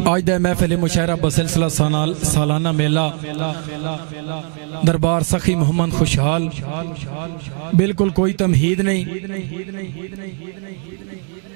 आज दा महफिल मुशायरा बसिलसिला सालाना मेला दरबार सखी मोहम्मद खुशहाल। बिल्कुल कोई तमहीद नहीं।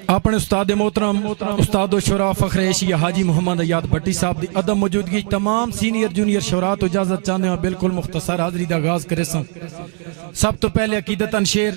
अपने उस्ताद मोहतरम उस्ताद शुरा फखर एशिया हाजी मोहम्मद अयाद भट्टी साहब की अदम मौजूदगी तमाम सीनियर जूनियर शुरा तो इजाजत चाहते हैं। बिल्कुल मुख्तसर हाजरी का आगाज करे सन। सब तो पहले अकीदत शेर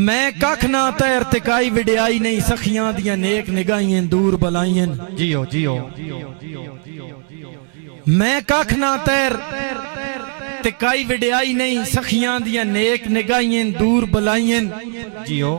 मैं कख ना तैर तिकाई विडियाई नहीं सखियां दियां नेक निगाहियां दूर बलाइयन जियो जियो मैं कख ना तैर तिकाई विडियाई नहीं सखियां दियां नेक निगाहियां दूर बलाइयन जियो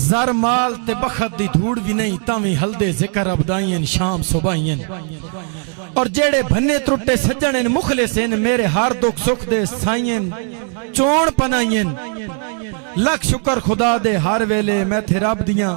जर माल ते बखत दी धूड़ भी नहीं तावी हल्दे जिक्र अबदाइयन शाम सुबाइयन। और जेड़े भन्ने त्रुटे सज्जन मुखलिस मेरे हर दुख सुख दे साइयन चोण पनाइयन। लख शुक्र खुदा दे हर वेले मैं थे रब दियां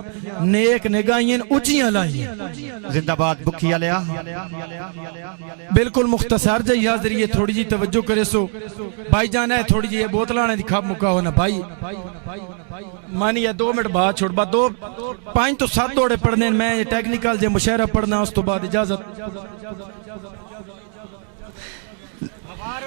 नेक निगाहियन उचियां लाइयन। जिंदाबाद बुखी आलिया। बिल्कुल मुख्तसर जी हाजरी थोड़ी जी तवज्जो करे सो भाई जान है थोड़ी जी बोतल आने खब मुका हो ना भाई मानी है 2 मिनट बाद छोड़ बाद 5 तो 7 दौड़े पढ़ने मैं टेक्निकल जे मुशायरा पढ़ना उस तो बाद इजाजत।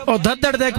और धद्दड़ दा एक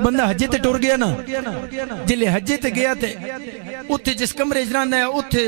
बंदा हजे ते टुर गया ना जिले हजे ते गया ते उत्थे जिस कमरे च रहिंदा है उत्थे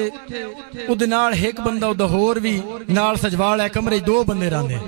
उदे नाल एक बंदा उदा होर भी नाल सजवाल है कमरे 2 बंदे रहिंदे।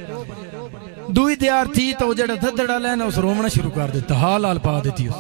दुई दियार थी तो जेड़ा धद्दड़ वाला है ना उस रोमना शुरू कर दिता हाल हाल पा देती उस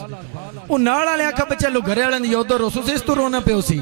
नाल वाले आखा बच्चा लो घरे वाले दी उधर उस इस तो रोना पियो सी।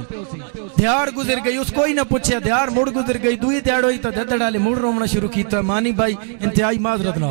दिहाड़ गुजर गई उस कोई ना पूछया दिहाड़ मुड़ गुजर गई दुई दिहाड़ हुई तो धद्दड़ वाले मुड़ रोमना शुरू किया। मानी भाई इंतहाई माजरत ना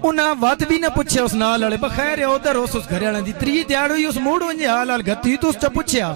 उन्हें वत भी ना पूछया उस नाल वाले बखैर उधर उस घरे वाले दी 3 दिहाड़ हुई उस मुड़ वंजे हाल हाल गती तो उस पूछया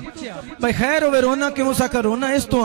भाई खैर होवे रोना क्यों सका रोना इस तो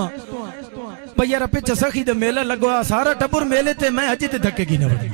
भाई यार पिछे सखी दा मेला लगवा सारा टब्बर मेले ते मैं अजे ते धक्के की ना बड़ी।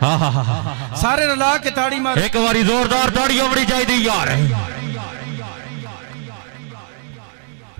हाँ हाँ हाँ सारे रला के ताड़ी मार एक बारी जोरदार ताड़ी होनी चाहिए यार।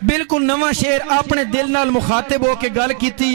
बिल्कुल नवा शेर अपने दिल नाल मुखातिब होके गल कीती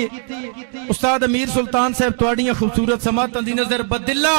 उस्ताद अमीर सुल्तान साहब तुहाड़ियां खूबसूरत समातां दी नजर बदिल्ला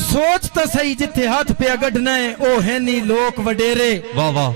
सोच तो सही जिथे हाथ पे गढ़ना है ओ है नी लोक वडेरे वाह वाह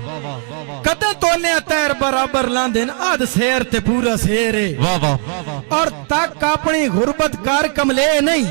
कदे तोले तैर बराबर लांदे आध शेर ते पूरा शेर है वाह वाह। और तक अपनी गुरबत कार कमले नहीं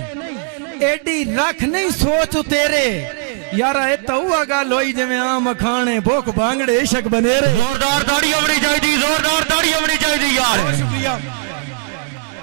एडी रख नहीं सोच तेरे यार ए तो हुआ गल होई जिवें आम खाने भूख भांगड़े इशक बनेरे। जोरदार ताड़ी होनी चाहिए जोरदार ताड़ी होनी चाहिए यार। शुक्रिया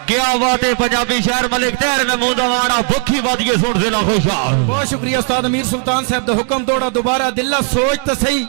क्या बात है पंजाबी शहर मलिक तैर में मुंदावाना भुखी वादिए सुन जिला खुशहाल। बहुत शुक्रिया उस्ताद अमीर सुल्तान साहब दा हुक्म तोड़ा दोबारा दिल्ला सोच तो सही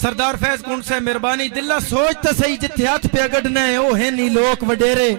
सरदार फैज कुंड से मेहरबानी दिल्ला सोच तो सही जिथे हाथ पे गढ़ना है ओ है नी लोक वडेरे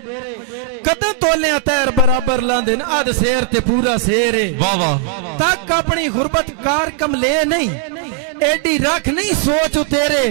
कदे तोले तैर बराबर लांदे आध शेर ते पूरा शेर है वाह वाह। तक अपनी गुरबत कार कमले नहीं एडी रख नहीं सोच तेरे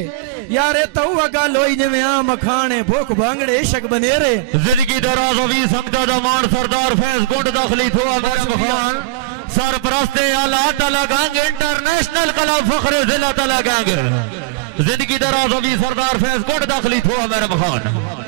यार ए तो हुआ गल होई जिवें आम खाने भूख भांगड़े इशक बनेरे। जिंदगी दराज होवी संगता दा मान सरदार फैज कुंड दाखली थोआ मेरे मखान सरपरस्ते आला तला गैंग इंटरनेशनल क्लब फखरे जिला तला गैंग जिंदगी दराज होवी सरदार फैज कुंड दाखली थोआ मेरे मखान।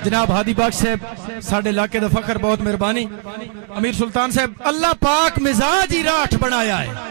जनाब हादी बख्श साहब साडे इलाके दा फखर बहुत मेहरबानी अमीर सुल्तान साहब अल्लाह पाक मिजाज ही राठ बनाया है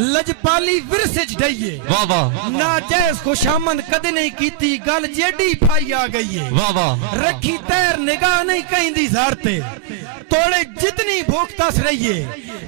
लजपाली विरसे च डईए वाह वाह। नाजायज खुशामंद कदे नहीं कीती गल जेडी फाई आ गई है वाह वाह। रखी तैर निगाह नहीं कहीं दी ज़ारते तोड़े जितनी भूख तस रही है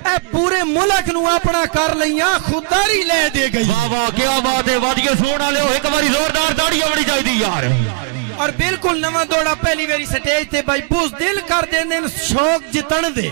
ए पूरे मुल्क नु अपना कर लिया खुदारी ले दे गई। वाह वाह क्या बात है वादिए सुन वाले एक बारी जोरदार ताड़ी होनी चाहिए यार। और बिल्कुल नवा दौड़ा पहली बारी स्टेज ते भाई बुज़दिल कर देंदे शौक जितण दे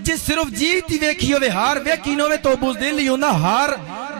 जिस सिर्फ जीत ही वेखी होवे हार वेखी न होवे तो बुज़दिल ही होंदा हार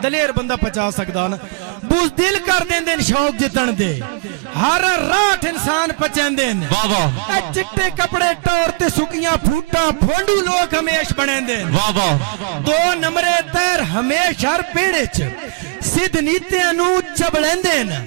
दलेर बंदा पचा सकदा ना बुज़दिल कर देंदे शौक जितण दे हर राठ इंसान पचेंदे ने वाह वाह। ए चिट्टे कपड़े टौर ते सुकियां फूटा फोंडू लोग हमेश बनेंदे वाह वाह। 2 नंबरे तैर हमेशा हर पेड़े च सिद्ध नीतियां नु चबलेंदे ने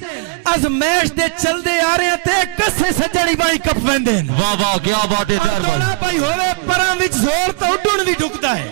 अजमैश दे चलदे आ रहे ते कसे सजणी बाई कपवेंदे ने। वाह वाह क्या बात है तैर भाई होवे परां विच जोर तो उडण भी ढुकदा है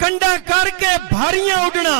कंडा करके भारियां उडना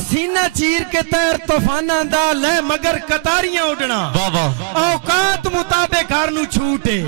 सीना चीर के तैर तूफाना दा ले मगर कतारियां उडना वाह वाह। औकात मुताबिक हर नु छूटे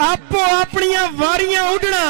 आपो अपनियां वारियां उडना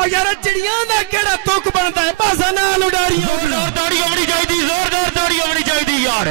और यार चिड़ियां दा केड़ा तुक बनदा है बासा नाल उडारियां उडना। जोरदार ताड़ी होनी चाहिए जोरदार ताड़ी होनी चाहिए यार।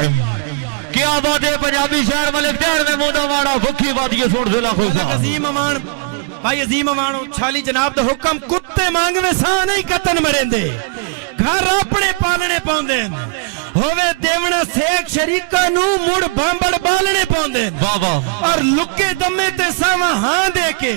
क्या बात है पंजाबी शहर मलिक टहर में मुंदा माड़ा भुखी बात ये छोड़ जिला खुश अजीम अमान भाई अजीम अमान छाली जनाब दा हुक्म कुत्ते मांगवे सा नहीं कतन मरेंदे घर अपने पालने पाउंदे होवे देवना सेक शरीका नू मुड़ बांबड़ बालने पाउंदे बाबा और लुके दमे ते सावा हां दे के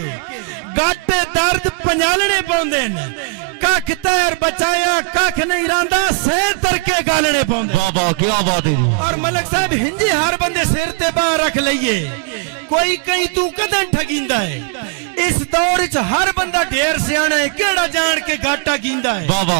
गाटे दर्द पंजालने पाउंदे कख तैर बचाया कख नहीं रांदा से तरके गालने पाउंदे बाबा क्या बात है और मलक साहब हिंजी हर बंदे सिर ते बाहर रख लईए कोई कहीं तू कदन ठगींदा है इस दौर च हर बंदा ढेर सियाना है केड़ा जान के गाटा कींदा है बाबा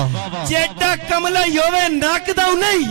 जेडा कमला होवे नक दा नहीं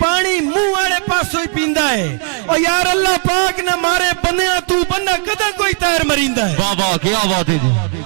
पानी मुंह वाले पासों ही पींदा है और यार अल्लाह पाक न मारे बंदियां तू बंदा कदा कोई तैर मरींदा है बाबा क्या बात है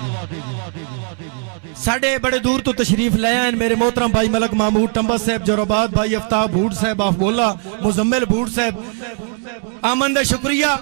साडे बड़े दूर तो तशरीफ ले आए मेरे मोहतरम भाई मलक महमूद टंबा साहब जोराबाद भाई अफ्ताब भूट साहब आफबोला मुजम्मिल भूट साहब आमन दा शुक्रिया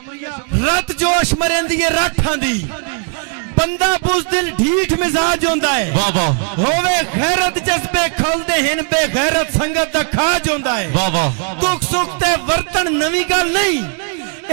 रत जोश मरेंदी है राठां दी बंदा बुज़दिल ढीठ मिजाज होंदा है बाबा होवे गैरत जज्बे खोलदे हिन बेगैरत संगत दा खाज होंदा है बाबा दुख सुख ते वर्तन नवी गल नहीं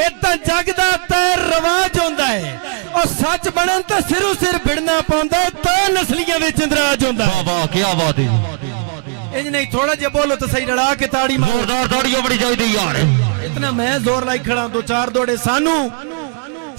इतना जगदा तैर रवाज होंदा है और सच बनन तो सिरों सिर भिड़ना पाउंदा है तो नस्लियां विच इंदराज होंदा है बाबा क्या बात है इंज नहीं थोड़ा जिहा बोलो तो सही लड़ा के ताड़ी मारो जोरदार ताड़ियां बड़ी चाहिए यार इतना मैं जोर लाई खड़ा दो चार दौड़े सानू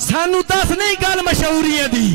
सानू दस नहीं गल मशहूरियां दी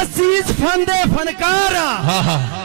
असीज फंदे फनकार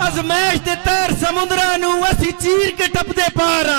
अजमैश दे तैर समुद्रा नू असी चीर के टपदे पार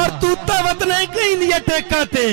और तू तवत नहीं कहीं दिया टेका ते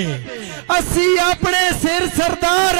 असी अपने सिर सरदार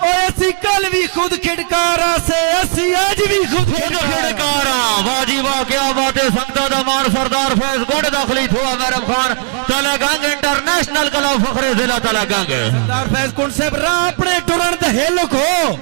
और असी कल भी खुद खिड़कारा से असी आज भी खुद खिड़कारा वाह जी वाह क्या बात है संगता दा मान सरदार फैज गोड दाखली थोआ मैरम खान तलागंग इंटरनेशनल क्लब फखरे जिला तलागंग सरदार फैज कुंड साहब रा अपने टुरन दा हेलुक हो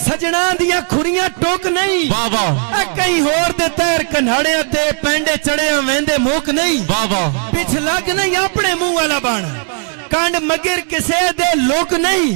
सजना दिया खुरियां टोक नहीं बाबा कहीं होर दे तैर कन्हाड़ियां ते पेंडे चढ़े वेंदे मुक नहीं बाबा पिछ लग नहीं अपने मुंह वाला बन कंड मगिर किसे दे लोक नहीं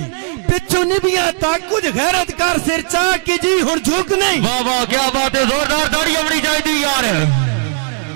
पिछू निबिया ता कुछ गैरत कर सिर चा की जी हुन झुक नहीं बाबा क्या बात है जोरदार ताड़ी बड़ी चाहिए यार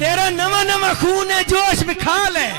तेरा नवा नवा खून है जोश विखाल है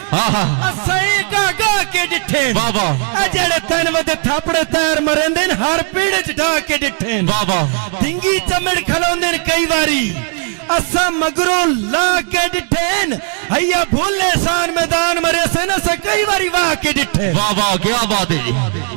असई गा गा के डिठे बाबा जेड़े तन वदे थापड़े तैर मरेंदे हर पीड़े च ढा के डिठे बाबा ढिंगी चमड़ खलोंदे कई बारी असा मगरों ला के डिठेन हैया भूले सान मैदान मरे से न से कई बारी वाह के डिठे बाबा क्या बात है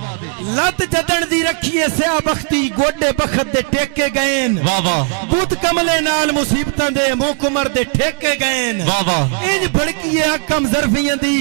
लत जदन दी रखिए स्या बख्ती गोडे बखत दे टेके गएन बाबा बुत कमले नाल मुसीबतां दे मुकुमर दे ठेके गएन बाबा इंज भड़कीए हकम जरफियां दी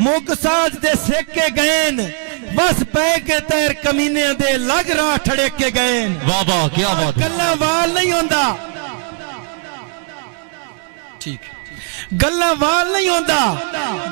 मुक साज दे सेके गएन बस पै के तैर कमीने दे लग राह ठड़के गएन बाबा क्या बात गल्ला वाल नहीं होंदा ठीक गल्ला वाल नहीं होंदा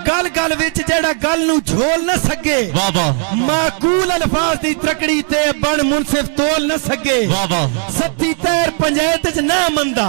गल गल विच जेड़ा गल नू झोल न सके बाबा माकूल अल्फाज दी त्रकड़ी ते बन मुनसिफ तोल न सके बाबा सत्ती तैर पंचायत च ना मंदा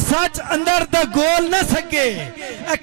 सच अंदर दा गोल न सके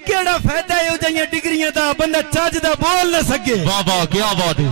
केड़ा फायदा है जइयां डिग्रियां दा बंदा चज दा बोल न सके बाबा क्या बात है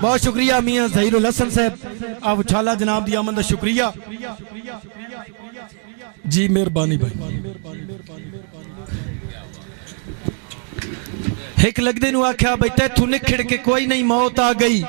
बहुत शुक्रिया मियां ज़हीरुल हसन साहब आप उछाला जनाब दी आमद दा शुक्रिया जी मेहरबानी भाई एक लगदे नु आख्या भाई तैथू निखड़ के कोई नहीं मौत आ गई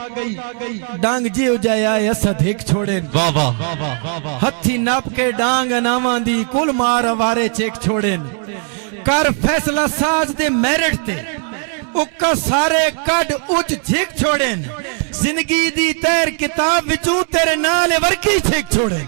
डांग जी हो जाया असद एक छोड़े बाबा हथी नाप के डांग अनावां दी कुल मार अवारे चेक छोड़े कर फैसला साज दे मेरिट ते उक्का सारे कड उच झिक छोड़े जिंदगी दी तैर किताब विचू तेरे नाल वर्की छेक छोड़े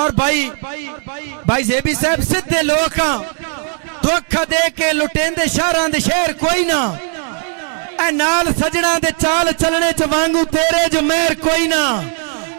और भाई जेबी साहब सीधे लोग धोखा दे के लुटेंदे शहरां दे शहर कोई ना ए नाल सजना दे चाल चलने च वांगू तेरे जो मेहर कोई ना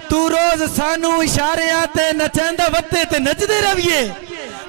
तू रोज सानू इशारे आते नचंदा वत्ते ते नचदे रहिए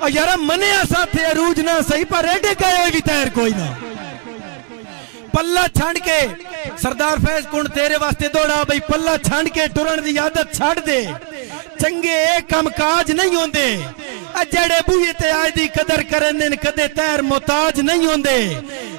और यार मनिया साथे अरूज ना सही पर एडे गए भी तैर कोई ना पल्ला छंड के सरदार फैज कुंड तेरे वास्ते दौड़ा भाई पल्ला छंड के टुरन दी आदत छड़ दे चंगे कम काज नहीं होंदे जड़े बूहे ते आज दी कदर करन कदे तैर मोहताज नहीं होंदे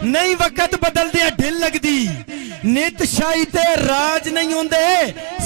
नहीं वक्त बदलदे ढिल लगदी नित शाही ते राज नहीं होंदे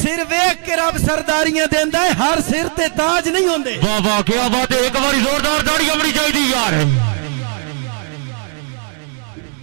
सिर वेख के रब सरदारियां देंदा है हर सिर ते ताज नहीं होंदे बाबा क्या बात है एक बारी जोरदार ताड़ी बड़ी चाहिए यार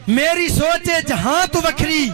मेरी सोच है जहां तू वखरी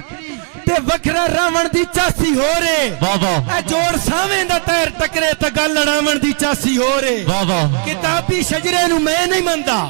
ते वखरा रावण दी चासी हो रे बाबा ए जोड़ सावें दा तैर टकरे ते गल लड़ावण दी चासी हो रे बाबा किताबी शजरे नु मैं नहीं मनदा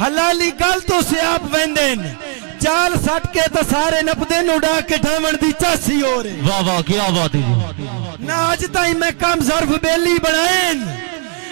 हलाली गल तो सियाप वेंदेन चाल सट के तो सारे नपदे नु उड़ा के ढावण दी चासी हो रे बाबा क्या बात है जी ना अज ताई मैं कम ज़र्फ बेली बनाएन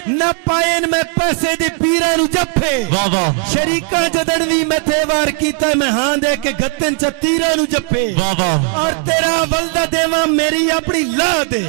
न पायन में पैसे दी पीरा नु जफे बाबा शरीका जदन भी मैं थे वार कीता मैं हां दे के गत्तन च तीरा नु जफे बाबा और तेरा वल्दा देवा मेरी अपनी ला दे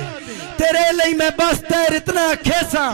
तेरे ਲਈ मैं बस तैर इतना खेसा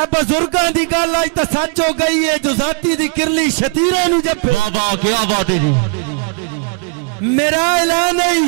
अब बुजुर्गां दी गल आज तो सच हो गई है जो जाती दी किरली शतीरा नु जफे बाबा क्या बात है जी मेरा ऐलान नहीं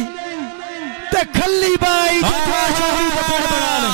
ते खल्ली बाई शाही बना ले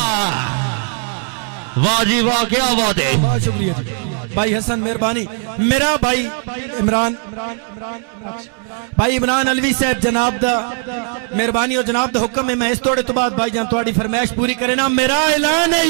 वाह जी वाह क्या बात है बहुत शुक्रिया जी भाई हसन मेहरबानी मेरा भाई इमरान अलवी साहब जनाब दा मेहरबानी और जनाब दा हुक्म है मैं इस तोड़े तो बाद भाई जान तुम्हारी फरमाइश पूरी करे ना मेरा ऐलान है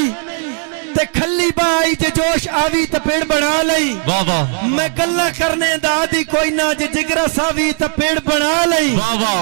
ते खल्ली बाई जे जोश आवी ते पेड़ बना लई बाबा मैं गल्ला करने दादी कोई ना जे जिगरा सावी ते पेड़ बना लई बाबा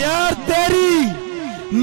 यार तेरी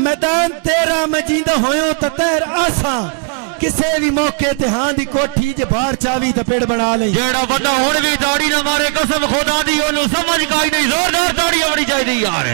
मैदान तेरा मैं जींदा होयो ते तैर आसा किसे भी मौके ते हां दी कोठी जे बाहर चावी ते पेड़ बना ले जेड़ा बंदा हुण भी दाढ़ी ना मारे कसम खुदा दी ओनू समझ काई नहीं जोरदार दाढ़ी होनी चाहिए यार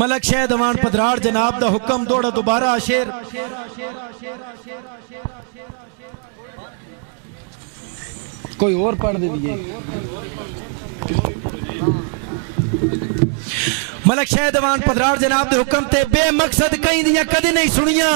मलक शह दवान पधराड़ जनाब दा हुक्म दौड़ा दोबारा शेर कोई और पढ़ दे दिए मलक शह दवान पधराड़ जनाब दे हुक्म ते बेमकसद कई दियां कदे नहीं सुनिया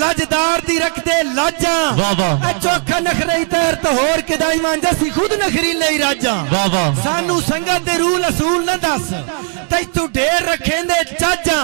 लजदार दी रखते लाजा बाबा चोखा नखरई तैर तो होर किदाई मांजसी खुद नखरी नहीं राजा बाबा सानू संगत दे रूल असूल न दस तै तू ढेर रखेंदे चाचा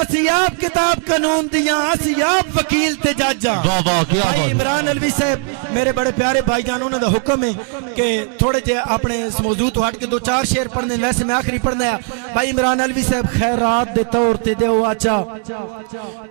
असी आप किताब कानून दियां असी आप वकील ते जाजा बाबा क्या भाई बात इमरान अलवी साहब मेरे बड़े प्यारे भाईजान उन्होंने दा हुक्म है कि थोड़े जे अपने इस मौजूद तो हट के 2-4 शेर पढ़ने वैसे मैं आखिरी पढ़ना है भाई इमरान अलवी साहब खैरात दे तौर ते देओ आचा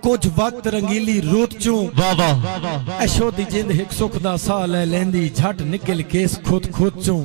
कुछ वक्त रंगीली रूत चूं बाबा ऐशो दी जिंद एक सुख दा साह ले लेंदी झट निकल केस खुद चूं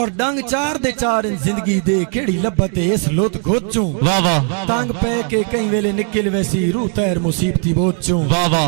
और डंग चार दे चार इन जिंदगी दे केड़ी लब्बत इस लुत खुद चूं बाबा तंग पे के कई वेले निकल वैसी रूह तैर मुसीबती बोझ चूं बाबा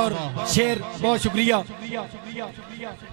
और शेर बहुत शुक्रिया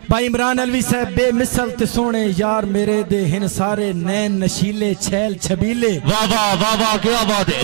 भाई इमरान अलवी साहब बेमिसल ते सोने यार मेरे दे हिन सारे नैन नशीले छैल छबीले बाबा बाबा क्या बात है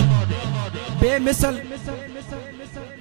बेमिसल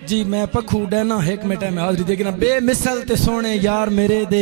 जी मैं पखू डैना एक मिनट में हाजरी देखना बेमिसल ते सोने यार मेरे दे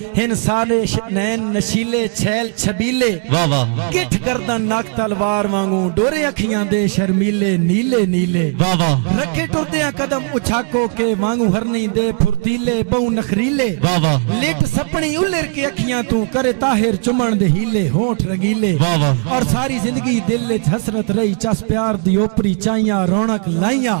हिन सारे नैन नशीले छैल छबीले बाबा किठ करदा नक तलवार वांगू डोरे अखियां दे शर्मीले नीले नीले बाबा रखे टुरदे कदम उछाको के वांगू हरनी दे फुर्तीले बहु नखरीले बाबा लिट सपनी उलर के अखियां तू करे ताहिर चुमन दे हीले होठ रंगीले बाबा और सारी जिंदगी दिल विच हसरत रही चस प्यार दी ओपरी चाइयां रौनक लाइयां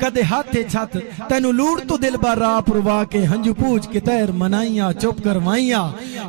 कदे हाथे छत तेनू लूट तो दिल बार राप रुवा के हंजू पूछ के तैर मनाइया चुप करवाइया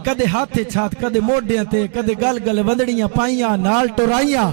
कदे हाथे छत कदे मोढियां ते कदे गल गल वंदड़ियां पाइया नाल टुराइया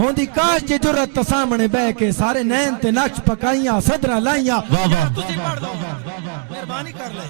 होंदी काश जे जुरत सामने बह के सारे नैन ते नक्श पकाइया सदरा लाइया बाबा तुसी पढ़ दो मेहरबानी कर ले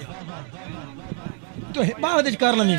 तो बाद विच कर लवी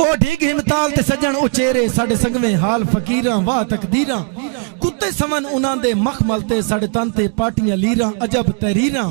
ओ ढिग हिमताल ते सजन उचेरे साडे संगवे हाल फकीरां वाह तकदीरां कुत्ते समन उन्हां दे मखमल ते साडे तन ते पाटियां लीरां अजब तहरीरां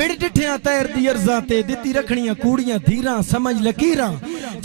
विड़ डिठियां तैर दी अर्जां ते दित्ती रखणियां कूड़ियां धीरां समझ लकीरां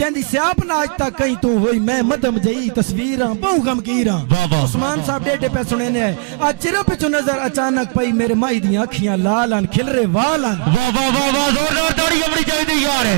जंदी स्याप नाच ता कई तू होई मैं मदम जई तस्वीरां बहु गमगीरां उस्मान साहब डेडे पे सुने ने आ चिरा पिछो नजर अचानक पई मेरे माई दी अखियां लाल अन खिलरे वाल अन वाह वाह वाह वाह जोरदार ताड़ी अपनी चाहिए यार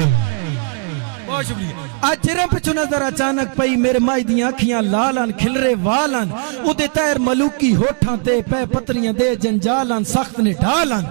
बहुत शुक्रिया आज चिरा पिछू नजर अचानक पई मेरे माई दी अखियां लालन खिलरे वालन उदे तैर मलूकी होठां ते पै पतरियां दे जंजालन सख्त ने ढालन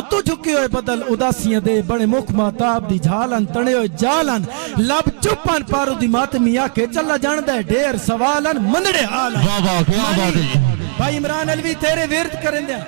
उतो झुके होए बदल उदासियां दे बड़े मुख माताब दी झालन तणे होए जालन लब चुपन पारू दी मातमी आके चला जानदा ढेर सवालन मंदड़े हाल वाह वाह क्या बात है भाई इमरान अलवी तेरे विरद करेंदे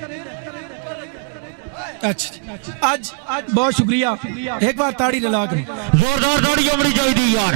अच्छा आज बहुत शुक्रिया एक बार ताड़ी लगा के जोरदार ताड़ी होनी चाहिए यार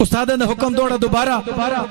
उस्ताद दा हुक्म दौड़ा दोबारा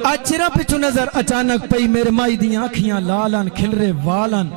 आज चिरा पिछू नजर अचानक पई मेरे माई दियां अखियां लालन खिलरे वालन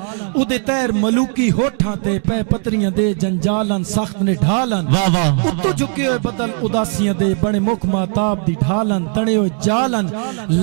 उदे तैर मलूकी होठां ते पै पतरियां दे जंजालन सख्त ने ढालन वाह वाह उत्तो झुके हुए बदल उदासियां दे बने मुख माताब दी ढालन तने हुए जालन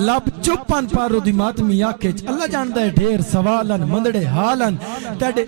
लब चुपन पारो दी मातमी आखे अल्लाह जानदा है ढेर सवालन मंदड़े हालन तेरे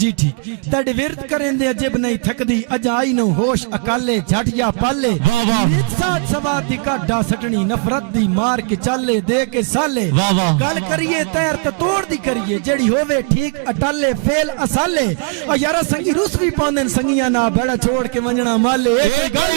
जी ठीक तेरे विरत करें दे अजब नहीं थकदी अज आई नो होश अकाले झट या पाले वाह वाह साथ सवार दी काढा सटनी नफरत दी मार के चाले दे के साले वाह वाह गल करिए तैर ते तोड़ दी करिए जेड़ी होवे ठीक अटाले फेल असाले और यारा संगी रूस भी पांदे संगियां ना बेड़ा छोड़ के वंजना माले एक गल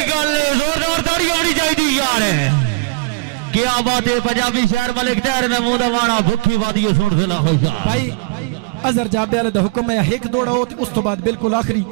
जोरदार ताड़ी होनी चाहिए यार क्या बात है पंजाबी शहर मलिक तैर में मुंह दवाना भुखी वादी सुन फिला हो भाई अजहर जाबे वाले दा हुक्म है एक दौड़ा हो ते उस तो बाद बिल्कुल आखिरी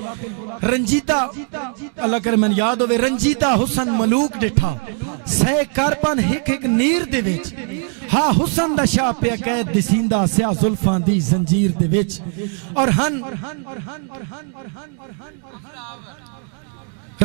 रंजीता अल्लाह करे मैंने याद होवे रंजीता हुसन मलूक डिठा सै कारपन एक नीर दे विच हा हुसन दा शाह पे कैद दिसींदा स्या जुल्फां दी जंजीर दे विच और हन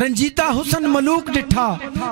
रंजीता हुसन मलूक डिठा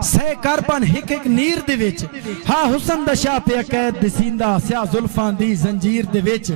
सै कारपन एक नीर दे विच हा हुसन दा शाह पे कैद दिसींदा स्या जुल्फां दी जंजीर दे विच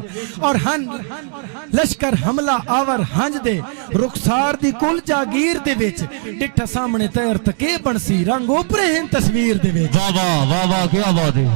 और हन लश्कर हमला आवर हंज दे रुखसार दी कुल जागीर दे विच डिठा सामने तैर तके बनसी रंग ओपरे हैं तस्वीर दे विच वाह वाह वाह वाह क्या बात है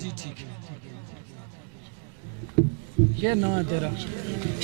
जी ठीक ये ना है तेरा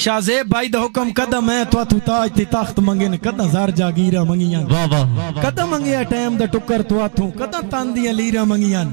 शाहजेब भाई दा हुक्म कदम है तो तू ताज ते तख्त मंगे ने कदा जार जागीरा मंगियां वाह वाह कदा मंगिया टाइम दा टुकर तो तू कदा तांदियां लीरा मंगियां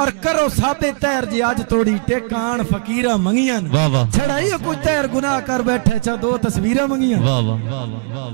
और करो साबे तैर जी आज थोड़ी टेकान फकीरा मंगियां वाह वाह छड़ाई कोई तैर गुनाह कर बैठे चा दो तस्वीरां मंगियां वाह वाह वाह वाह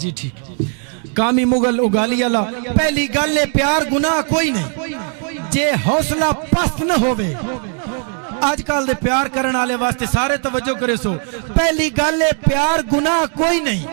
जी ठीक कामी मुगल उगाली वाला पहली गल है प्यार गुनाह कोई नहीं जे हौसला पस्त न होवे आजकल दे प्यार करने वाले वास्ते सारे तवज्जो करे सो पहली गल है प्यार गुनाह कोई नहीं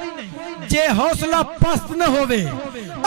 जे हौसला पस्त न होवे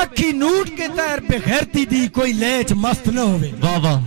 अखी नूट के तैर बेगैरती दी कोई लेच मस्त न होवे वाह वाह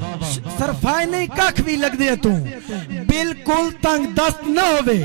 सरफाई नहीं कख भी लग दे तू बिल्कुल तंग दस्त न होवे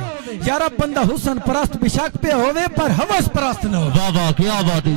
यारा बंदा हुसन परस्त बेशक पे होवे पर हवस परस्त न होवे वाह वाह क्या बात है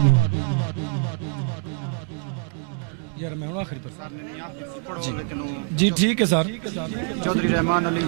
यार मैं आखिरी पर जी ठीक है सर चौधरी रहमान अली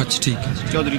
अच्छा ठीक है चौधरी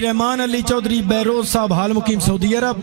रहमान अली चौधरी बहरोज साहब हाल मुकीम सऊदी अरब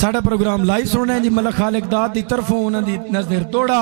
साडा प्रोग्राम लाइव सुनना है जी मलक खालिक दाद दी तरफों उन्हां दी नजर तोड़ा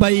भाई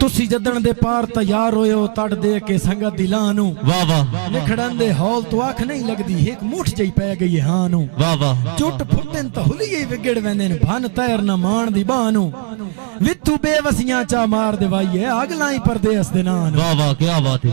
तुसी जदन दे पार तैयार होए हो तड़ दे के संगत दी लानू वाह वाह लिखड़न दे हौल तो आंख नहीं लगदी एक मुठ जई पै गई है हानू वाह वाह चुट फुटन तो हुली ही विगड़ वेंदे ने भन तैर न मान दी बानू विथू बेवसियां चा मार दे वाई है अगलाई परदेस दे नान वाह वाह क्या बात है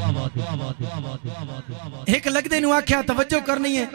एक लगदे नु आख्या तवज्जो करनी है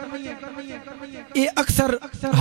ये अक्सर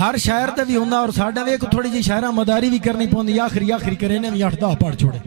हर शायर दा भी हुंदा और साडा वे थोड़ी जी शायरा मदारी भी करनी पौंदी आखिरी करे ने भी 8-10 पढ़ छोड़े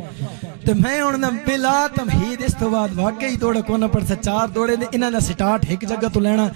ते मैं हुन ना बिला तमहीद इस तो बाद वाकई तोड़े कोना पर से 4 दौड़े ने इन्हां दा स्टार्ट एक जगह तो लेना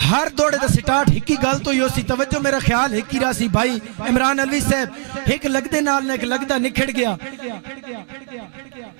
हर दौड़े दा स्टार्ट एक ही गल तो ही सी तवज्जो मेरा ख्याल एक ही रासी भाई इमरान अलवी साहब एक लगदे नाल ने एक लगदा निखड़ गया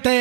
ते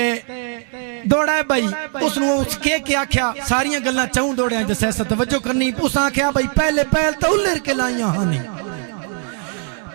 दौड़ा है भाई उसनु के आख्या सारियां गल्लां चौं दौड़ियां दस्या तवज्जो करनी उस आख्या भाई पहले पहल तो उल्लर के लाइयां हानी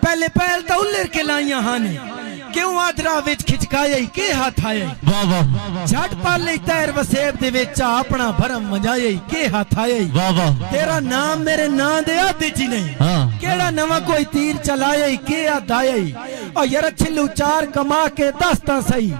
पहले पहल तो उल्लर के लाइयां हानी क्यों आदरा विच खिचकाया के हाथ आया वाह वाह झट पाले तैर वसेब दे विच अपना भरम मजाया के हाथ आया वाह वाह तेरा नाम मेरे नां दे आदे च नहीं हां केड़ा नवा कोई तीर चलाया के याद आया और यार छिल्लू 4 कमा के दस्ता सही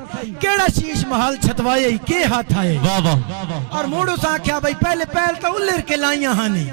केड़ा शीश महल छतवाया के हाथ आया वाह वाह और मोड़ो सा आख्या भाई पहले पहल तो उल्लर के लाइयां हानी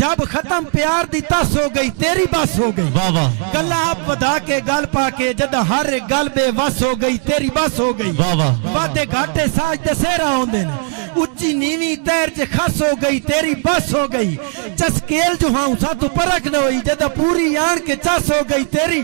जब खत्म प्यार दी तस हो गई तेरी बस हो गई वाह वाह गल्ला आप वधा के गल पा के जद हर गल बेवस हो गई तेरी बस हो गई वाह वाह वादे घाटे साज दे सेरा होंदे ने उच्ची नीवी तैर च खस हो गई तेरी बस हो गई चस्केल जो हाँ सा तू परख न हुई जद पूरी आन के चस हो गई तेरी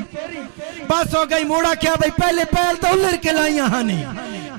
बस हो गई मोड़ा क्या भाई पहले पहल तो उल्लर के लाइयां हानी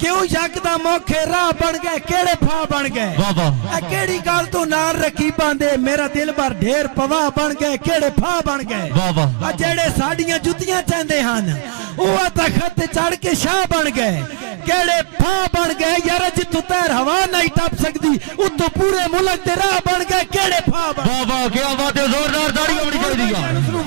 क्यों यकदा मौके राह बन गए केड़े फा बन गए वाह वाह केड़ी गल तू नाल रकीबां दे मेरा दिल भर ढेर पवा बन गए केड़े फा बन गए वाह वाह जेड़े साडियां जुतियां चाहते हन ਉਹ ਤਖਤ ਚੜ ਕੇ ਸ਼ਾਹ ਬਣ ਗਏ केड़े फा बन गए यार जितों तैर हवा नहीं टप सकती उतो पूरे मुल्क दे राह बन गए केड़े फा बन वाह वाह क्या बात है जोरदार ताड़ी होनी चाहिए यार उसनु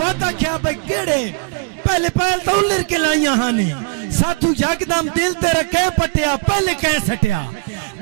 वादा क्या भाई केड़े पहले पहल तो उलर के लाइया हाने साथू यकदम दिल ते रखे पटिया पहले कह सटिया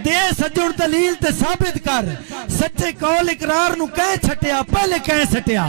दे सजुण दलील ते साबित कर सच्चे कौल इकरार नु कह छटिया पहले कह सटिया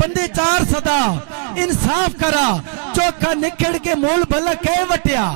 बंदे चार सदा इंसाफ करा चौखा निखड़ के मोल भला कह वटिया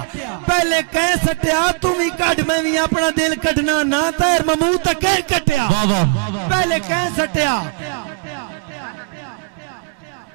पहले कह सटिया तुम ही कढ़ मैं भी अपना दिल कढ़ना ना तैर ममू तक कह कटिया वाह वाह पहले कह सटिया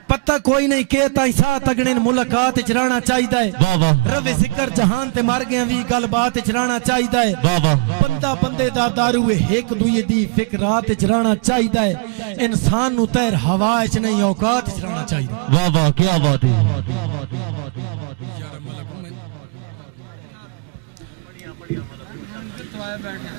पता कोई नहीं कहता सा तगड़े मुलाकात चराना चाहिए वाह वाह रवे सिकर जहान ते मर गया भी गल बात चराना चाहिए वाह वाह बंदा बंदे दा दारू एक दूए दी फिक्रात चराना चाहिए इंसान नु तैर हवा च नहीं औकात चराना चाहिए वाह वाह क्या बात है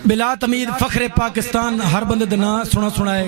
बिला तमीद फखरे पाकिस्तान हर बंदे दा नाम सुना सुनाए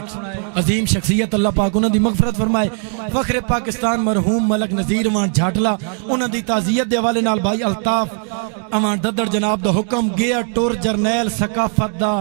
अजीम शख्सियत अल्लाह पाक उन्हां दी मगफरत फरमाए फखरे पाकिस्तान मरहूम मलक नज़ीर अमान झाटला उन्हां दी ताज़ियत दे हवाले नाल भाई अल्ताफ अमान दद्दड़ जनाब दा हुक्म गया टुर जरनैल सकाफत दा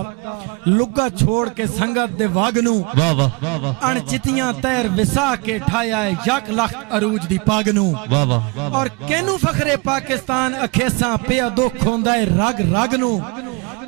लुगा छोड़ के संगत दे वागनू वाह वाह अणचितियां तैर विसा के ठाया है यक लख अरूज दी पागनू वाह वाह और केनू फखरे पाकिस्तान अखेसा पिया दुख होंदा है रग रग नू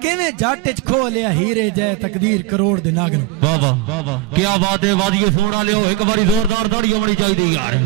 किवें जट च खो लिया हीरे जय तकदीर करोड़ दे नाग नू वाह वाह क्या बात है वादिए सोना लियो एक बारी जोरदार ताड़ी होनी चाहिए यार